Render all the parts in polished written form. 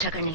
करनी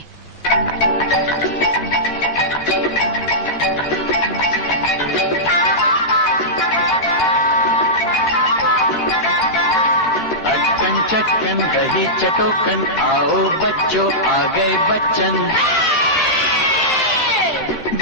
अटकन चटकन दही चटोकन आओ बच्चों आ गए बच्चन।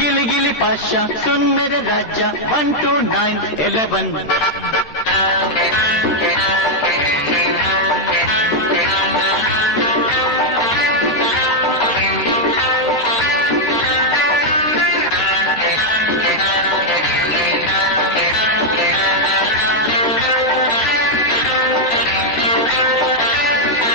गिली गिली पाशा सुन मेरे राजा 1 2 9 11।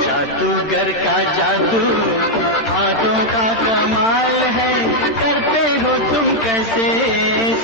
जादूगर का जादू हाथों का कमाल है, करते हो तुम कैसे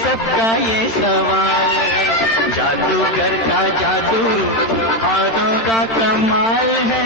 सबका ये सवाल है। जादूगर का जादू हाथों का कमाल है,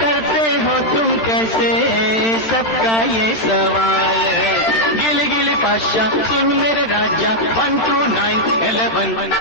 करते हो तुम कैसे सबका ये सवाल है। गिली गिली पाशा सुन मेरे राजा 1 2 9 11।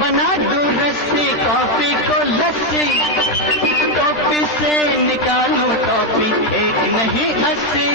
बना दूं रस्सी कॉफी को लस्सी, टॉफी से निकालूं टॉफी एक नहीं 80।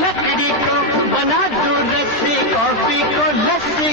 लकड़ी को बना दूं रस्सी कॉफी को लस्सी,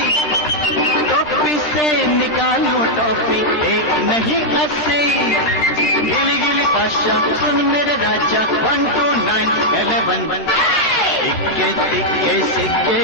टॉफी से निकालूं टॉफी एक नहीं 80। गिली गिली पाशा सुन मेरे राजा 1 2 9 11। इक्के तिक्के सिक्के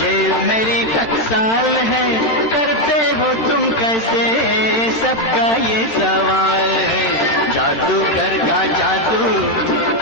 जेब मेरी टकसाल है, करते हो तुम कैसे सबका ये सवाल है। जादूगर का जादू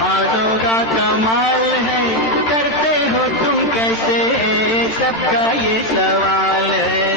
हाथों का कमाल है, करते हो तुम कैसे सबका ये सवाल है।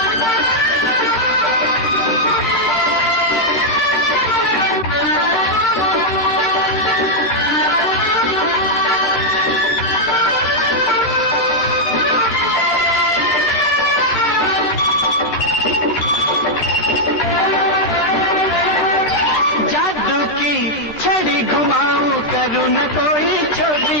छड़ी घुमाऊं करूं न कोई चोरी,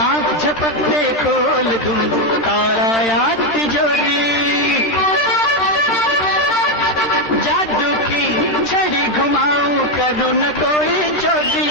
आँख झपकते खोल दूं तारा याद तिजोरी। जादू की छड़ी घुमाऊं करूं न कोई चोरी,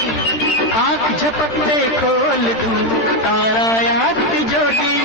आँख झपकते खोल दूं तारा याद तिजोरी।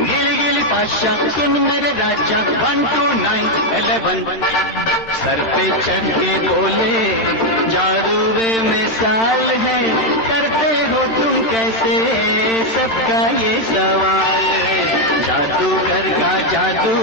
गिली गिली पाशा सुन मेरे राजा 1 2 9 11। सर पे चढ़ के बोले जादूवे मिसाल है, करते हो तुम कैसे सबका ये सवाल है। जादूगर का जादू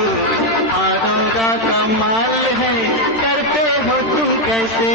हाथों का कमाल है, करते हो तुम कैसे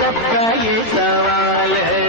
सबका ये सवाल है।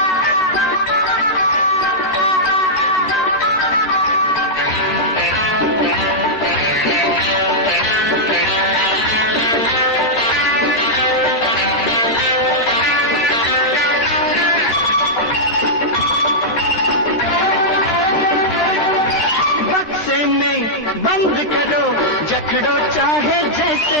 बंद करो जकड़ो चाहे जैसे,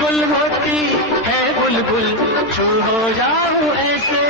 गुल होती है बुलबुल छू हो जाऊं ऐसे।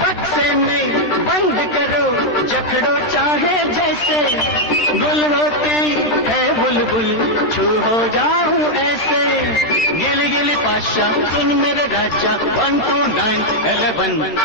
बक्से में बंद करो जकड़ो चाहे जैसे, गुल होती है बुलबुल छू हो जाऊं ऐसे। गिली गिली पाशा सुन मेरे राजा 1 2 9 11।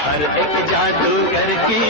हर एक जादूगर की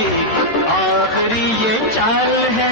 आखिरी ये चाल है,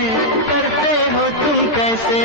करते हो तुम कैसे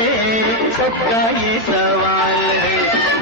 सबका ये सवाल है।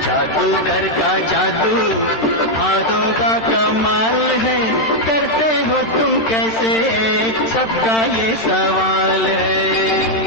जादूगर का जादू हाथों का कमाल है, करते हो तुम कैसे सबका ये सवाल है।